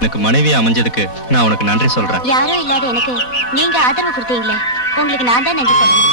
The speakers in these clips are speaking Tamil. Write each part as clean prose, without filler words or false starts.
எனக்கு மனைவி அமைஞ்சதுக்கு நான் உனக்கு நன்றி சொல்றேன். யாரும் இல்லாத எனக்கு நீங்க ஆதரவு கொடுத்தீங்களே, உங்களுக்கு நான் தான் நன்றி சொல்லணும்.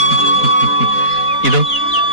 இதோ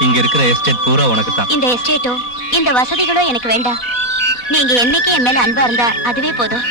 இங்க இருக்கிற எஸ்டேட் பூரா உனக்கு தான். இந்த எஸ்டேட்டோ இந்த வசதிகளோ எனக்கு வேண்டாம். நீங்க என்னைக்கு என் மேல அன்பா இருந்தா அதுவே போதும்.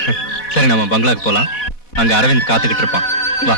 சரி, நம்ம பங்களாக்கு போலாம். அங்க அரவிந்த் காத்துக்கிட்டு இருப்பான். வா.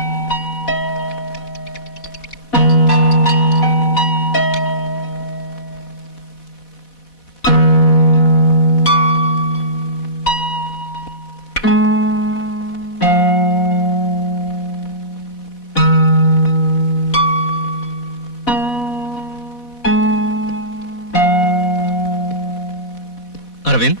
அரவிந்த்.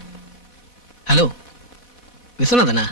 ஹலோ, விஸ்வநாதனா?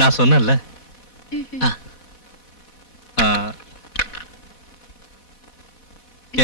நான் சொன்னேன்ல,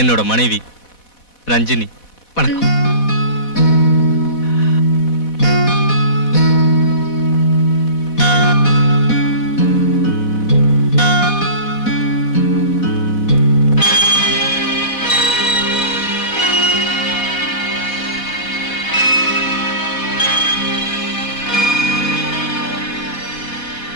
என்னோட மனைவி ரஞ்சினி. வணக்கம்.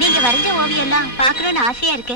நீங்க வரைஞ்ச ஓவியம் எல்லாம் பாக்கணும்னு ஆசையா இருக்கு.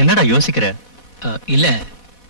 என்னடா யோசிக்கிற? இல்ல,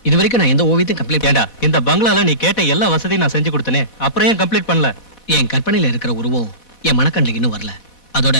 இது வரைக்கும் நான் எந்த ஓவியத்தையும் கம்ப்ளீட். ஏண்டா, இந்த பங்களால நீ கேட்ட எல்லா வசதியும் நான் செஞ்சு கொடுத்தனே, அப்புறம் ஏன் கம்ப்ளீட் பண்ணல? என் கற்பனையில இருக்கிற உருவம் என் மனக்கண்ணுக்கு இன்னும் வரல. அதோட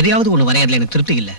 எதையாவது ஒண்ணு வரையறதுல எனக்கு திருப்தி இல்ல.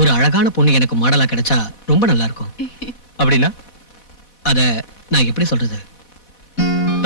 ஒரு அழகான பொண்ணு எனக்கு மாடலா கிடைச்சா ரொம்ப நல்லா இருக்கும். அப்படின்னா அத நான் எப்படி சொல்றது?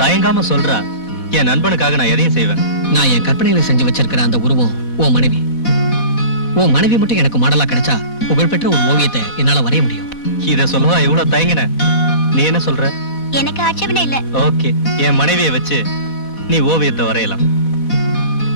தயங்காம சொல்றா. என் நண்பனுக்காக நான் எதையும் செய்வேன். நான் என் கற்பனையில செஞ்சு வச்சிருக்கிற அந்த உருவம் உன் மனைவி. உன் மனைவி மட்டும் எனக்கு மாடலா கிடைச்சா புகழ்பெற்ற ஒரு ஓவியத்தை என்னால வரைய முடியும். இத சொல்லவா இவ்வளவு தயங்கின? நீ என்ன சொல்ற? எனக்கு ஆட்சேபனை இல்ல. ஓகே, என் மனைவியை வச்சு நீ ஓவியத்தை வரையலாம்.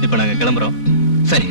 இப்ப நாங்க கிளம்புறோம். சரி.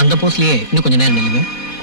அந்த போஸ்ட்லயே இன்னும் கொஞ்ச நேரம் நில்லுங்க.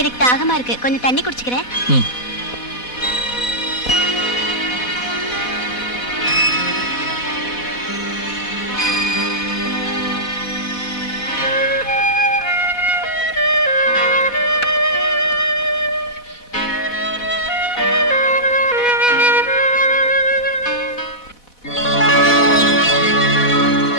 எனக்கு தாகமா இருக்கு, கொஞ்சம் தண்ணி குடிச்சுக்கிறேன்.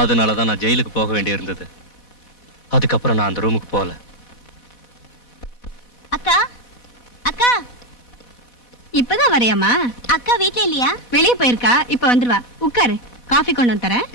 அதனாலதான் நான் ஜெயிலுக்கு போக வேண்டியிருந்தது. அதுக்கப்புறம் நான் அந்த ரூமுக்கு போகல. அக்கா, அக்கா, இப்பதான் வரையாமா? அக்கா வீட்ல இல்லையா? வெளியே போயிருக்கா, இப்ப வந்துருவா. உட்காரு, காஃபி கொண்டு வந்து தரேன்.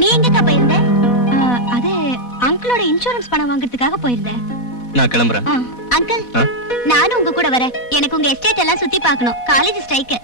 நீ எங்கக்கா போயிருந்த? அது அங்கிளோட இன்சூரன்ஸ் பணம் வாங்குறதுக்காக போயிருந்தேன். நான் கிளம்புறேன். அங்கிள், நானும் உங்க கூட வரேன். எனக்கு உங்க எஸ்டேட் எல்லாம் சுத்தி பார்க்கணும். College strike.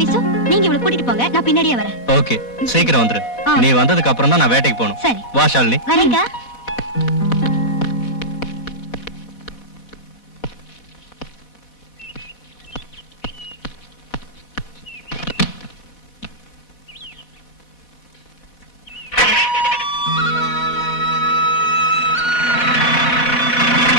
விசு, நீங்க இவளை கூட்டிட்டு போங்க, நான் பின்னாடியே வரேன். ஓகே, சீக்கிரம் வந்துரு. நீ வந்ததுக்கு அப்புறம் தான் நான் வேட்டைக்கு போகணும். சரி, வா ஷாலினி. வரேங்க.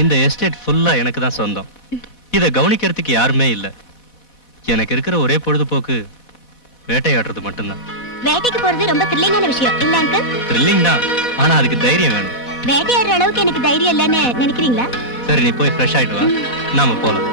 இந்த எஸ்டேட் ஃபுல்லா எனக்கு தான் சொந்தம். இத கவனிக்கிறதுக்கு யாருமே இல்ல. எனக்கு இருக்கிற ஒரே பொழுதுபோக்கு வேட்டையாடுறது மட்டும்தான். வேட்டைக்கு போறது ரொம்ப த்ரில்லிங்கான விஷயம் இல்ல அங்கிள்? த்ரில்லிங் தான், ஆனா அதுக்கு தைரியம் வேணும். வேட்டையாடுற அளவுக்கு எனக்கு தைரியம் இல்லன்னு நினைக்கிறீங்களா? சரி, நீ போய் ஃப்ரெஷ் ஆயிட்டு வா, நாம போலாம்.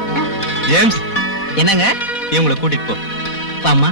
ஜேம்ஸ், என்னங்க? இவங்களை கூட்டிட்டு போ. பாமா.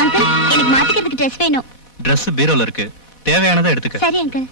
அங்கிள், எனக்கு மாத்திக்கிறதுக்கு ட்ரெஸ் வேணும். Dress பீரோல இருக்கு, தேவையானதை எடுத்துக்க. சரி அங்கிள்.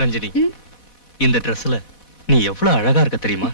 ரஞ்சினி, இந்த ட்ரெஸ்ல நீ எவ்வளவு அழகா இருக்க தெரியுமா?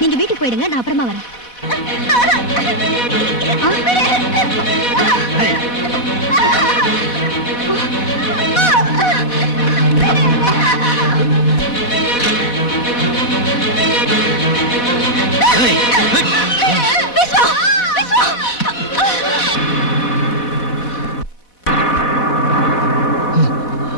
நீங்க வீட்டுக்கு போயிடுங்க, நான் அப்புறமா வரேன்.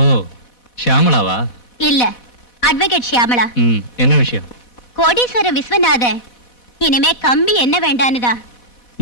ஓ, ஷியாமளாவா? இல்ல, அட்வொகேட் ஷியாமளா. என்ன விஷயம்? கோடீஸ்வர விஸ்வநாதன் இனிமே கம்பி என்ன வேண்டானுதா.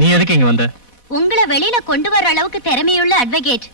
நீ எதுக்கு இங்க வந்த? உங்களை வெளியில கொண்டு வர அளவுக்கு திறமையுள்ள அட்வொகேட்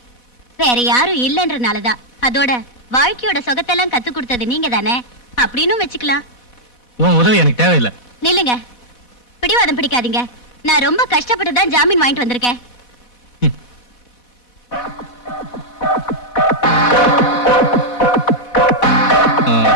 வேற யாரும் இல்லன்றனாலதான். அதோட வாழ்க்கையோட சொகத்தெல்லாம் கத்து கொடுத்தது நீங்க தானே, அப்படின்னு வச்சுக்கலாம். உன் உதவி எனக்கு தேவையில்லை. நில்லுங்க, பிடிவாதம் பிடிக்காதீங்க. நான் ரொம்ப கஷ்டப்பட்டு தான் ஜாமீன் வாங்கிட்டு வந்திருக்கேன்.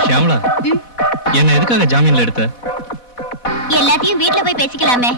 ஷியாமளா, என்ன எதுக்காக ஜாமீன்ல எடுத்த? எல்லாத்தையும் வீட்டுல போய் பேசிக்கலாமே.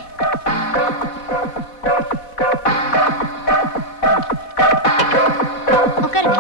உட்காருங்க.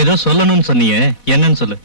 ஏதோ சொல்லணும்னு சொன்னீங்க, என்னன்னு சொல்லு.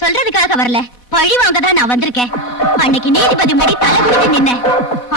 சொல்றதுக்காக வரல, பழி வாங்க தான் நான் வந்திருக்கேன். அன்னைக்கு நீதிபதி முன்னாடி தலை குனிந்து நின்னேன்.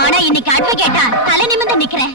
ஆனா இன்னைக்கு அட்வொகேட்டா தலை நிமிர்ந்து நிக்கிறேன்.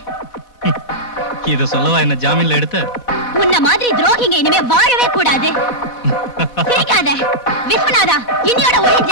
இத சொல்லவா என்ன ஜாமீன்ல எடுத்த? உன்ன மாதிரி துரோகிங்க இனிமே வாழவே கூடாது. சிரிக்காத விஸ்வநாதா, இன்னியோட ஒழிஞ்ச.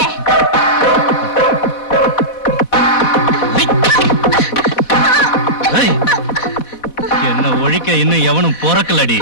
என்ன ஒழிக்க இன்னும் எவனும் பொறக்கலடி.